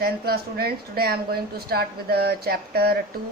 10th class students, today I am going to start with the chapter 2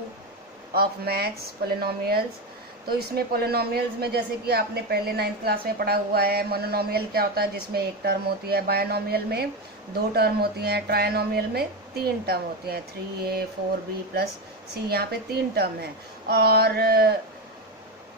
of maths polynomials। तो इसमें polynomials में जैसे कि आपने पहले 9th क्लास में पढ़ा हुआ है, मोनोनोमियल क्या होता है जिसमें एक टर्म होती है, बायनोमियल में 2 टर्म होती हैं, ट्रायनोमियल में 3 टर्म होती हैं, 3a 4b प्लस c, यहाँ पे 3 टर्म है। और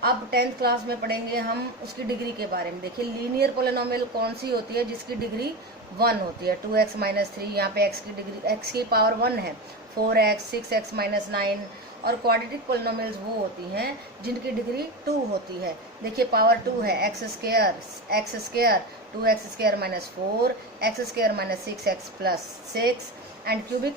अब 10th क्लास में पढ़ेंगे हम उसकी डिग्री के बारे में। देखिए लीनियर पोलिनोमियल कौन सी होती है जिसकी डिग्री 1 होती है, 2x माइनस 3, यहाँ पे x की डिग्री x की पावर 1 है, 4x 6x माइनस 9। और क्वाड्रेटिक पोलिनोमियल्स वो होती हैं जिनकी डिग्री 2 होती है। देखिए पावर 2 है, x square 2x square minus 4, x square minus 6x plus 6। And cubic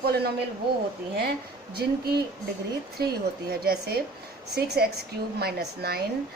polynomial वो होती हैं जिनकी डिग्री 3 होती है, जैसे 6x cube minus 9,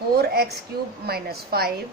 4x cube minus 5।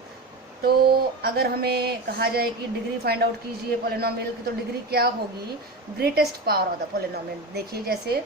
तो अगर हमें कहा जाए कि डिग्री फाइंड आउट कीजिए पोलिनोमियल की, तो डिग्री क्या होगी, greatest power of the polynomial. देखिए जैसे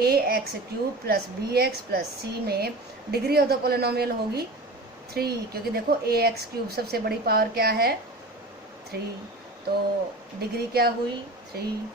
ax cube plus bx plus c में डिग्री ऑफ द पोलिनोमियल होगी 3, क्योंकि देखो ax क्यूब सबसे बड़ी पावर क्या है 3, तो डिग्री क्या हुई 3।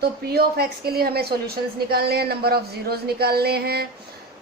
तो p ऑफ x के लिए हमें सॉल्यूशंस निकालने हैं, नंबर ऑफ जीरोस निकालने हैं।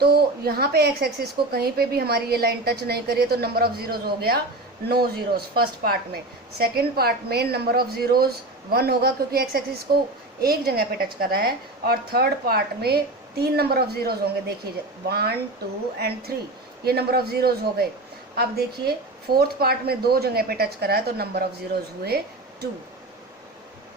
तो यहाँ पे x एक्सिस को कहीं पे भी हमारी ये लाइन टच नहीं करिए, तो नंबर ऑफ जीरोस हो गया नो जीरोस फर्स्ट पार्ट में। सेकंड पार्ट में नंबर ऑफ जीरोस 1 होगा क्योंकि x एक्सिस को एक जगह पे टच कर रहा है। और थर्ड पार्ट में 3 नंबर ऑफ जीरोस होंगे, देखिए 1 2 एंड 3, ये नंबर ऑफ जीरोस हो गए। अब देखिए फोर्थ पार्ट में 2 जगह पे टच कर रहा है, तो नंबर ऑफ जीरोस हुए 2।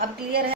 अब क्लियर है।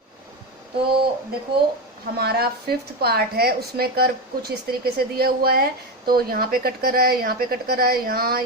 तो देखो हमारा 5th पार्ट है, उसमें कर्व कुछ इस तरीके से दिया हुआ है, तो यहाँ पे कट कर रहा है, यहाँ पे कट कर रहा है,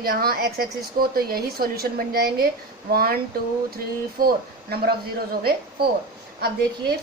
यहाँ x एक्सिस को, तो यही सॉल्यूशन बन जाएंगे 1 2 3 4, नंबर ऑफ जीरोस हो गए 4। अब देखिए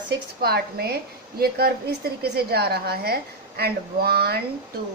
6th पार्ट में ये कर्व इस तरीके से जा रहा है एंड 1 2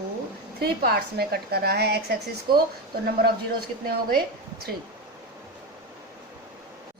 3 पार्ट्स में कट कर रहा है x एक्सिस को, तो नंबर ऑफ जीरोस कितने हो गए 3।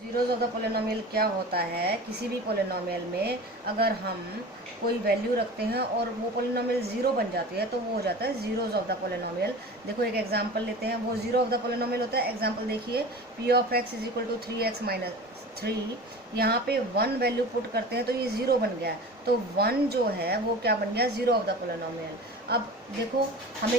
जीरोस ऑफ द पोलिनोमियल क्या होता है, किसी भी पोलिनोमियल में अगर हम कोई वैल्यू रखते हैं और वो पोलिनोमियल 0 बन जाती है, तो वो हो जाता है जीरोस ऑफ द पोलिनोमियल। देखो एक एग्जांपल लेते हैं, वो जीरो ऑफ द पोलिनोमियल होता है। एग्जांपल देखिए p of x is equal to 3x minus 3, यहाँ पे 1 वैल्यू पुट करते हैं तो ये 0 बन गया, तो 1 जो है वो क्या बन गया, जीरो ऑफ द पोलिनोमियल। अब देखो हमें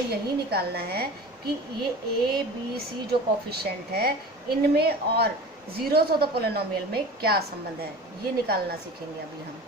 यही निकालना है कि ये a b c जो कोफिशिएंट है इनमें और जीरोस ऑफ द पोलिनोमियल में क्या संबंध है, ये निकालना सीखेंगे अभी हम।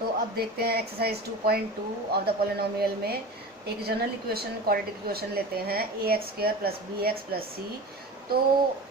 तो अब देखते हैं एक्सरसाइज 2.2 ऑफ द पोलिनोमियल में एक जनरल इक्वेशन क्वाड्रेटिक इक्वेशन लेते हैं, ax square plus bx plus c। तो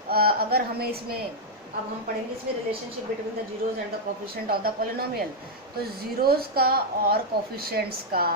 अगर हमें इसमें अब हम पढ़ेंगे इसमें relationship between the zeros and the coefficient of the polynomial. तो जीरोस का और कोफिशिएंट्स का,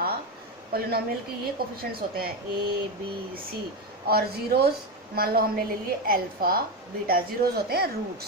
पोलिनोमियल के ये कोफिशिएंट्स होते हैं a b c, और जीरोस मान लो हमने ले लिए अल्फा बीटा, जीरोस होते हैं रूट्स,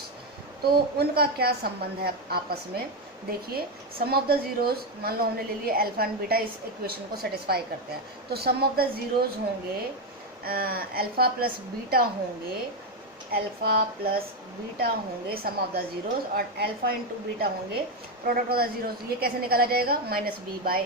तो उनका क्या संबंध है आपस में। देखिए सम ऑफ द जीरोस मान लो हमने ले लिए अल्फा एंड बीटा, इस इक्वेशन को सेटिस्फाई करते हैं, तो सम ऑफ द जीरोस होंगे अल्फा प्लस बीटा होंगे, अल्फा प्लस बीटा होंगे सम ऑफ द जीरोस, और अल्फा इंटू बीटा होंगे प्रोडक्ट ऑफ द जीरोस। ये कैसे निकाला जाएगा, minus b by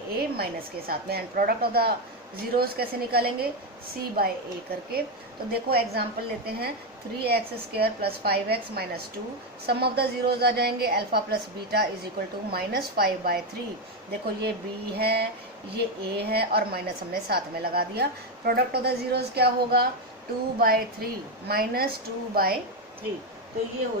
A minus के साथ में, and product of the zeros कैसे निकालेंगे, c बाय ए करके। तो देखो एग्जांपल लेते हैं, 3x square plus 5x minus 2, sum of the zeros आ जाएंगे alpha plus beta is equal to minus 5 by 3। देखो ये b है, ये a है, और माइनस हमने साथ में लगा दिया। प्रोडक्ट ऑफ द जीरोस क्या होगा, 2 बाय 3 माइनस 2 बाय 3, तो ये हो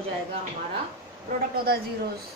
जाएगा हमारा product of the zeros.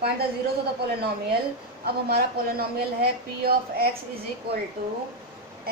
Find the zeros of the polynomial. अब हमारा पोलिनोमियल है p of x is equal to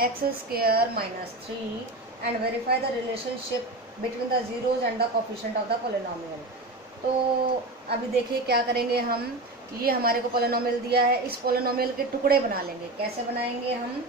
x square minus 3 and verify the relationship between the zeros and the coefficient of the polynomial. तो अभी देखिए क्या करेंगे हम, ये हमारे को पोलिनोमियल दिया है, इस पोलिनोमियल के टुकड़े बना लेंगे। कैसे बनाएंगे हम,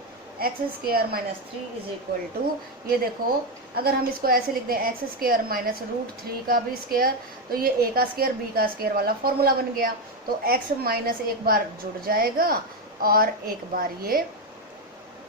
x square minus 3 is equal to, ये देखो अगर हम इसको ऐसे लिख दें x स्क्वायर माइनस रूट 3 का भी स्क्वायर, तो ये a का स्क्वायर b का स्क्वायर वाला फॉर्मूला बन गया। तो x माइनस एक बार जुड़ जाएगा और एक बार ये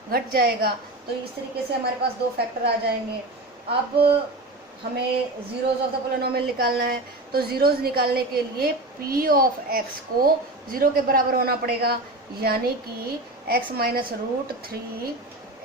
घट जाएगा, तो इस तरीके से हमारे पास 2 फैक्टर आ जाएंगे। अब हमें जीरोस ऑफ द पोलिनोमियल निकालना है, तो जीरोस निकालने के लिए p ऑफ x को 0 के बराबर होना पड़ेगा, यानी कि x minus root 3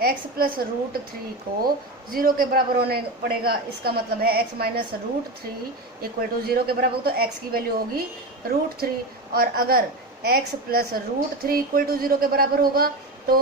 x plus root three को 0 के बराबर होने पड़ेगा। इसका मतलब है x minus root three equal to 0 के बराबर, तो x की वैल्यू होगी रूट थ्री। और अगर x plus root three equal to 0 के बराबर होगा तो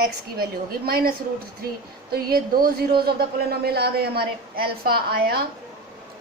x की वैल्यू होगी माइनस रूट थ्री। तो ये दो जीरोज ऑफ द पोलिनोमियल आ गए हमारे, अल्फा आया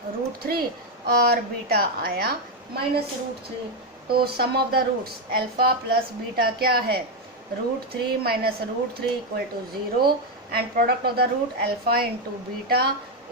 रूट थ्री और बीटा आया माइनस रूट थ्री। तो sum of the roots alpha plus beta क्या है, root three minus root three equal to 0 and product of the root alpha into beta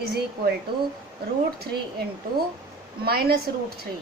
is equal to root three into minus root three.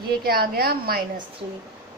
ये क्या आ गया minus three.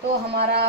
तो हमारा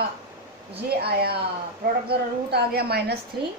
ये आया product of the root आ गया माइनस थ्री।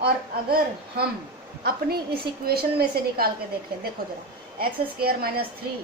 और अगर हम अपनी इस इक्वेशन में से निकाल के देखें, देखो जरा एक्स स्क्वायर माइनस थ्री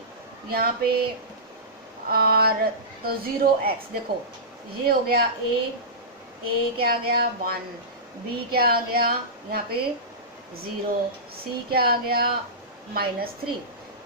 यहाँ पे और तो 0x, देखो ये हो गया a क्या आ गया 1, b क्या आ गया यहाँ पे 0, c क्या आ गया माइनस थ्री।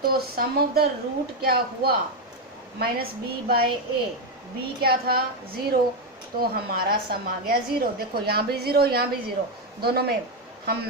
तो सम ऑफ द रूट क्या हुआ minus b by a, b क्या था 0, तो हमारा सम आ गया 0। देखो यहाँ भी 0 यहाँ भी 0, दोनों में हम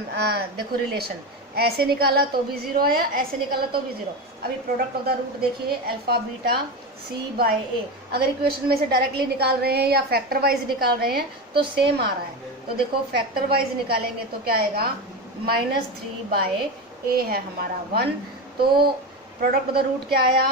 देखो रिलेशन, ऐसे निकाला तो भी 0 आया, ऐसे निकाला तो भी 0। अभी प्रोडक्ट ऑफ द रूट देखिए alpha beta c by a, अगर इक्वेशन में से डायरेक्टली निकाल रहे हैं या फैक्टर वाइज निकाल रहे हैं तो सेम आ रहा है। तो देखो फैक्टर वाइज निकालेंगे तो क्या आएगा माइनस थ्री बाय a है हमारा 1, तो प्रोडक्ट ऑफ द रूट क्या आया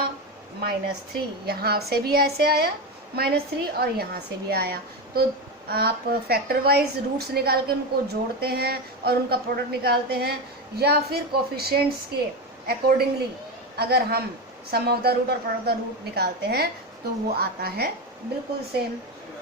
माइनस थ्री, यहाँ से भी ऐसे आया माइनस थ्री और यहाँ से भी आया। तो आप फैक्टर वाइज रूट्स निकाल के उनको जोड़ते हैं और उनका प्रोडक्ट निकालते हैं, या फिर कोफिशिएंट्स के अकॉर्डिंगली अगर हम सम ऑफ द रूट और प्रोडक्ट ऑफ द रूट निकालते हैं तो वो आता है बिल्कुल सेम।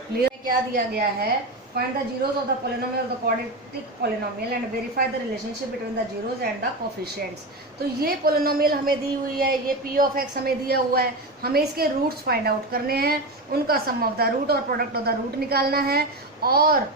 क्लियर क्या दिया गया है, find the zeros of the polynomial of the quadratic polynomial and verify the relationship between the zeros and the coefficients. तो ये पोलिनोमियल हमें दी हुई है, ये p ऑफ x हमें दिया हुआ है, हमें इसके रूट्स फाइंड आउट करने हैं, उनका सम ऑफ द रूट और प्रोडक्ट ऑफ द रूट निकालना है। और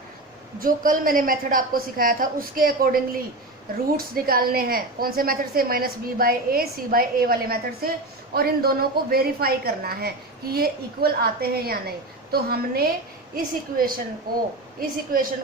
जो कल मैंने मेथड आपको सिखाया था उसके अकॉर्डिंगली रूट्स निकालने हैं। कौन से मेथड से, minus b by A C bye ए वाले मेथड से, और इन दोनों को वेरीफाई करना है कि ये इक्वल आते हैं या नहीं। तो हमने इस इक्वेशन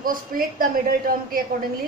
को स्प्लिट द मिडिल टर्म के अकॉर्डिंगली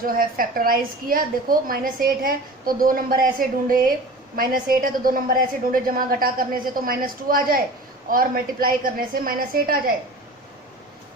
जो है फैक्टराइज किया। देखो माइनस 8 है तो दो नंबर ऐसे ढूंढे, माइनस 8 है तो दो नंबर ऐसे ढूंढे, जमा घटा करने से तो माइनस 2 आ जाए और मल्टीप्लाई करने से माइनस 8 आ जाए।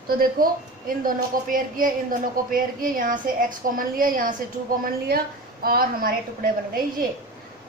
तो देखो इन दोनों को पेयर किया, इन दोनों को पेयर किया, यहाँ से x कॉमन लिया, यहाँ से 2 कॉमन लिया और हमारे टुकड़े बन गए ये।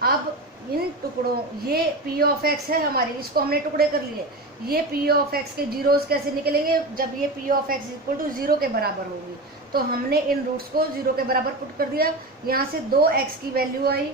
अब इन टुकड़ों, ये p ऑफ x है हमारी, इसको हमने टुकड़े कर लिए। ये p ऑफ x के जीरोस कैसे निकलेंगे, जब ये p of x equal to 0 के बराबर होगी। तो हमने इन रूट्स को 0 के बराबर पुट कर दिया, यहाँ से 2x की वैल्यू आई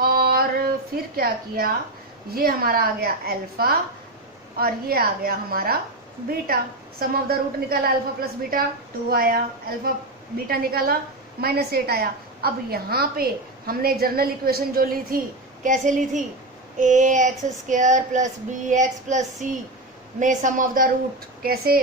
और फिर क्या किया, ये हमारा आ गया अल्फा और ये आ गया हमारा beta. Sum of the root निकाला अल्फा प्लस बीटा 2 आया, अल्फा बीटा निकाला माइनस 8 आया। अब यहाँ पे हमने जनरल इक्वेशन जो ली थी, कैसे ली थी, a x square plus b x plus c में सम ऑफ द रूट, कैसे,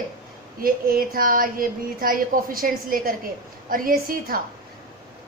ये ए था, ये बी था, ये कोफिशिएंट्स लेकर के, और ये सी था,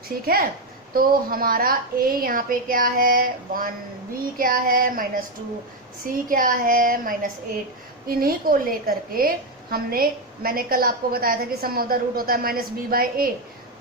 ठीक है। तो हमारा ए यहाँ पे क्या है 1, बी क्या है माइनस 2, सी क्या है माइनस 8। इन्हीं को लेकर के मैंने कल आपको बताया था कि सम ऑफ द रूट होता है माइनस बी बाय ए,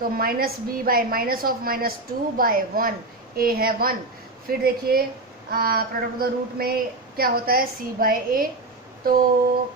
तो minus b by minus of minus 2 by 1, a है 1। फिर देखिए प्रोडक्ट ऑफ द रूट में क्या होता है सी बाय ए, तो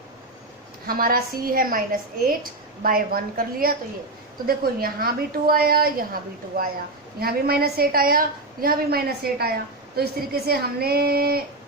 हमारा सी है माइनस 8 बाय 1 कर लिया। तो ये तो देखो यहाँ भी 2 आया, यहाँ भी 2 आया, यहाँ भी माइनस 8 आया, यहाँ भी माइनस 8 आया। तो इस तरीके से हमने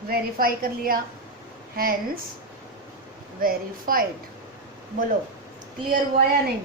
वेरीफाई कर लिया, हैंस वेरीफाइड। बोलो क्लियर हुआ या नहीं।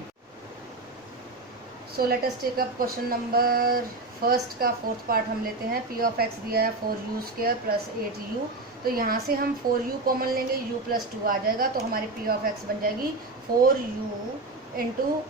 So let us take up question number first का फोर्थ पार्ट हम लेते हैं। p ऑफ x दिया है 4u² प्लस 8u, तो यहाँ से हम 4u कॉमन लेंगे, u प्लस 2 आ जाएगा, तो हमारी p ऑफ x बन जाएगी 4u इंटू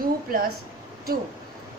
u प्लस 2।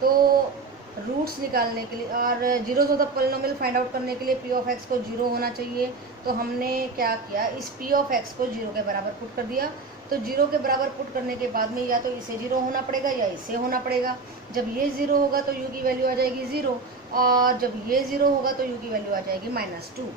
तो रूट्स निकालने के लिए और zeros of the polynomial find out करने के लिए p ऑफ x को 0 होना चाहिए। तो हमने क्या किया, इस p ऑफ x को 0 के बराबर पुट कर दिया। तो 0 के बराबर पुट करने के बाद में या तो इसे 0 होना पड़ेगा या इसे होना पड़ेगा। जब ये 0 होगा तो u की वैल्यू आ जाएगी 0, और जब ये 0 होगा तो u की वैल्यू आ जाएगी -2।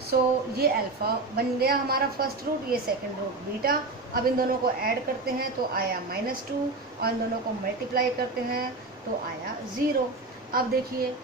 सो ये अल्फ़ा बन गया हमारा फर्स्ट रूट, ये सेकंड रूट बीटा। अब इन दोनों को ऐड करते हैं तो आया -2 और इन दोनों को मल्टीप्लाई करते हैं तो आया 0। अब देखिए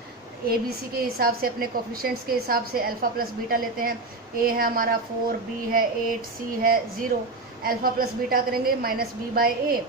ए बी सी के हिसाब से, अपने कोफिशिएंट्स के हिसाब से अल्फ़ा प्लस बीटा लेते हैं। ए है हमारा 4, बी है 8, सी है 0। अल्फ़ा प्लस बीटा करेंगे -b/a,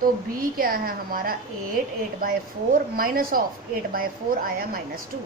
तो b क्या है हमारा 8/4 माइनस ऑफ 8/4 आया -2।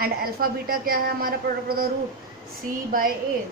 एंड अल्फ़ा बीटा क्या है हमारा product of the root c/a,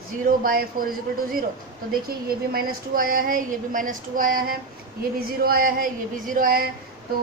0/4 = 0। तो देखिए ये भी -2 आया है, ये भी -2 आया है, ये भी 0 आया है, ये भी 0 आया है। तो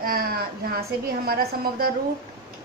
यहाँ से भी हमारा सम ऑफ द रूट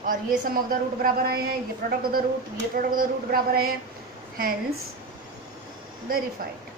और ये सम ऑफ द रूट बराबर आए हैं, ये प्रोडक्ट ऑफ द रूट, ये प्रोडक्ट ऑफ द रूट बराबर आए हैं, हैंस वेरीफाइड।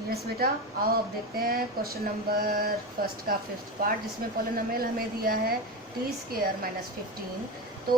यस बेटा, आओ अब देखते हैं क्वेश्चन नंबर फर्स्ट का 5th पार्ट, जिसमें पॉलिनोमियल हमें दिया है t² - 15। तो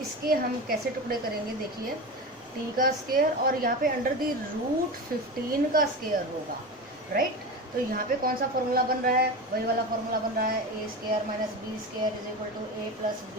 इसके हम कैसे टुकड़े करेंगे, देखिए t का स्क्वायर और यहाँ पे अंडर द रूट 15 का स्क्वायर होगा, राइट। तो यहाँ पे कौन सा फॉर्मूला बन रहा है, वही वाला फॉर्मूला बन रहा है a² - b² = a + b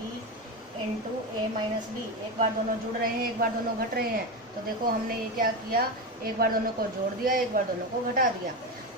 into a minus b. एक बार दोनों जुड़ रहे हैं, एक बार दोनों घट रहे हैं। तो देखो हमने ये क्या किया, एक बार दोनों को जोड़ दिया, एक बार दोनों को घटा दिया।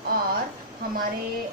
और हमारे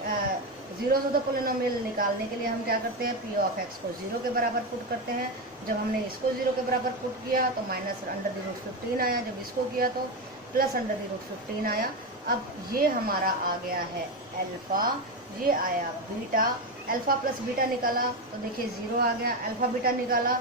जीरोस ऑफ द पॉलिनोमियल निकालने के लिए हम क्या करते हैं, p ऑफ x को 0 के बराबर पुट करते हैं। जब हमने इसको 0 के बराबर पुट किया तो -√15 आया, जब इसको किया तो +√15 आया। अब ये हमारा आ गया है अल्फ़ा, ये आया बीटा। अल्फ़ा प्लस बीटा निकाला तो देखिए 0 आ गया। अल्फ़ा बीटा निकाला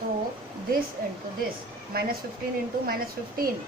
तो this into this, -15 into -15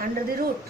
under the root,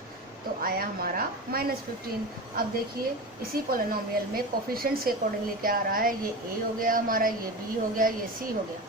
तो आया हमारा -15। अब देखिए इसी पॉलिनोमियल में कोफिशिएंट्स के अकॉर्डिंगली क्या आ रहा है, ये a हो गया हमारा, ये b हो गया, ये c हो गया।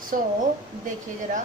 सो देखिए ज़रा,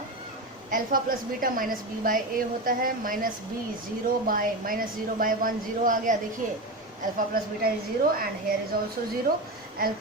अल्फ़ा प्लस बीटा -b/a होता है, -b 0/(-0/1) 0 आ गया। देखिए alpha plus beta is 0 and here is also 0।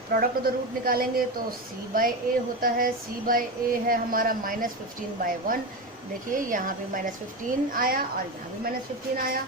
Product of the root निकालेंगे तो c/a होता है, c/a है हमारा -15/1। देखिए यहाँ भी -15 आया और यहाँ भी -15 आया,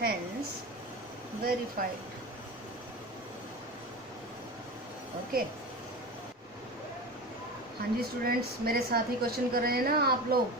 हैंस वेरीफाइड। ओके, हाँ जी स्टूडेंट्स, मेरे साथ ही क्वेश्चन कर रहे हैं ना आप लोग।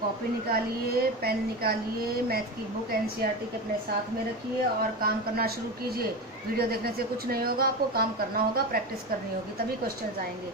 कॉपी निकालिए, पेन निकालिए, मैथ की बुक एनसीईआरटी के अपने साथ में रखिए और काम करना शुरू कीजिए। वीडियो देखने से कुछ नहीं होगा, आपको काम करना होगा, प्रैक्टिस करनी होगी, तभी क्वेश्चंस आएंगे।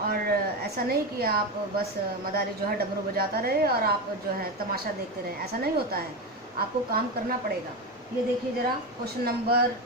और ऐसा नहीं कि आप बस मदारी जो है डमरू बजाता रहे और आप जो है तमाशा देखते रहें, ऐसा नहीं होता है, आपको काम करना पड़ेगा। ये देखिए ज़रा, क्वेश्चन नंबर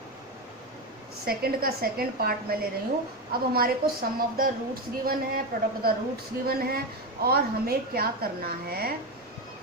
सेकंड का सेकंड पार्ट मैं ले रही हूँ। अब हमारे को sum of the roots given है, product of the roots given है, और हमें क्या करना है,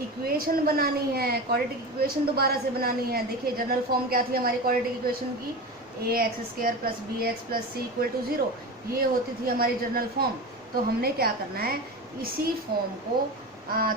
इक्वेशन बनानी है, क्वाड्रेटिक इक्वेशन दोबारा से बनानी है। देखिए जनरल फॉर्म क्या थी हमारी क्वाड्रेटिक इक्वेशन की, ax² + bx + c = 0, ये होती थी हमारी जनरल फॉर्म। तो हमने क्या करना है, इसी फॉर्म को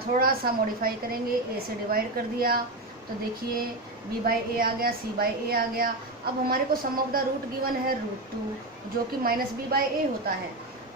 थोड़ा सा मॉडिफाई करेंगे। a से डिवाइड कर दिया तो देखिए b/a आ गया, c/a आ गया। अब हमारे को sum of the root given है √2, जो कि -b/a होता है,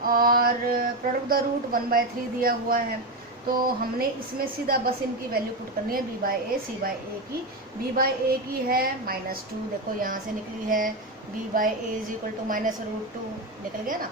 और प्रोडक्ट द रूट 1/3 दिया हुआ है। तो हमने इसमें सीधा बस इनकी वैल्यू पुट करनी है, b/a c/a की। b/a की है -2, देखो यहाँ से निकली है, b/a = -√2 निकल गया ना,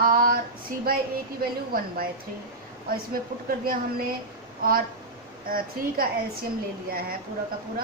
और c/a की वैल्यू 1/3 और इसमें पुट कर दिया हमने, और 3 का एलसीएम ले लिया है पूरा का पूरा।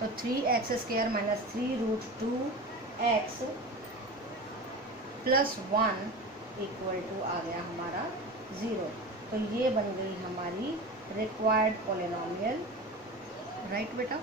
तो 3x² - 3√2x + 1 = आ गया हमारा 0। तो ये बन गई हमारी रिक्वायर्ड पॉलिनोमियल, राइट बेटा।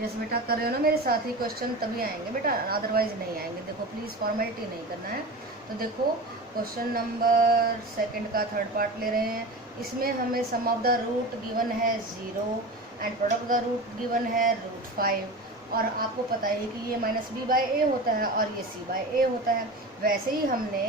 यस बेटा, कर रहे हो ना मेरे साथ ही क्वेश्चन, तभी आएंगे बेटा, अदरवाइज नहीं आएंगे। देखो प्लीज़ फॉर्मेलिटी नहीं करना है। तो देखो क्वेश्चन नंबर सेकंड का थर्ड पार्ट ले रहे हैं। इसमें हमें sum of the root given है 0 and product of the root given है √5, और आपको पता है कि ये -b/a होता है और ये c/a होता है। वैसे ही हमने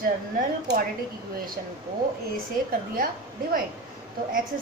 जनरल क्वाड्रेटिक इक्वेशन को a से कर दिया डिवाइड, तो x²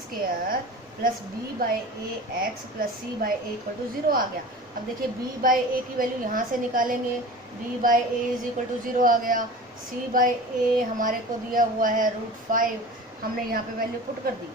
+ b/ax + c/a = 0 आ गया। अब देखिए b/a की वैल्यू यहाँ से निकालेंगे, b/a = 0 आ गया। c/a हमारे को दिया हुआ है √5, हमने यहाँ पे वैल्यू पुट कर दी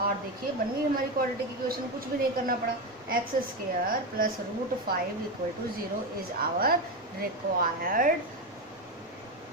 और देखिए बन गई हमारी क्वाड्रेटिक इक्वेशन, कुछ भी नहीं करना पड़ा। x² + √5 = 0 is our required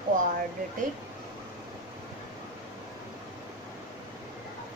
quadratic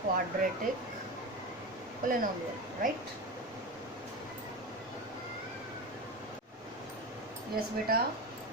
quadratic polynomial, right? Yes beta,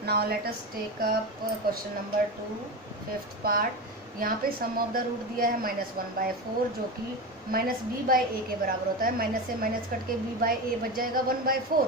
now let us take up question number 2, fifth part. यहाँ पे सम ऑफ द रूट दिया है -1/4 जो कि -b/a के बराबर होता है। माइनस से माइनस कट के b/a बच जाएगा 1/4,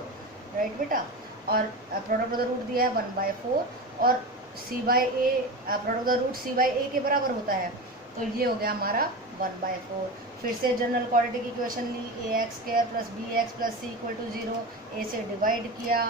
राइट बेटा। और प्रोडक्ट ऑफ द रूट दिया है 1/4 और c/a, product of the root c/a के बराबर होता है, तो ये हो गया हमारा 1/4। फिर से जनरल क्वाड्रेटिक इक्वेशन ली, ax² + bx + c = 0, a से डिवाइड किया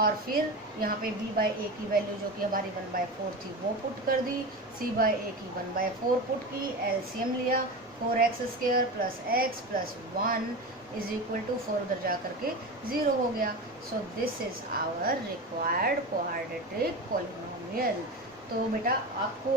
और फिर यहाँ पे b/a की वैल्यू जो कि हमारी 1/4 थी वो पुट कर दी, c/a की 1/4 पुट की, एलसीएम लिया, 4x² + x + 1 = 4, उधर जा करके 0 हो गया। So this is our required quadratic polynomial. तो बेटा आपको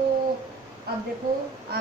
अब देखो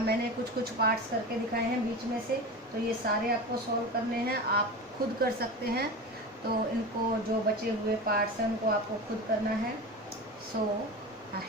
मैंने कुछ पार्ट्स करके दिखाए हैं बीच में से, तो ये सारे आपको सॉल्व करने हैं, आप खुद कर सकते हैं। तो इनको जो बचे हुए पार्ट्स हैं उनको आपको खुद करना है। So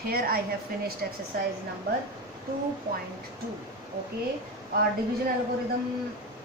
here I have finished exercise number 2.2, okay. और डिवीजन एल्गोरिदम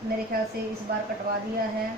मेरे ख्याल से इस बार कटवा दिया है,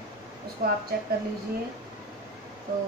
उसको आप चेक कर लीजिए। तो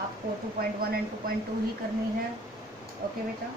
आपको 2.1 एंड 2.2 ही करनी है, ओके बेटा।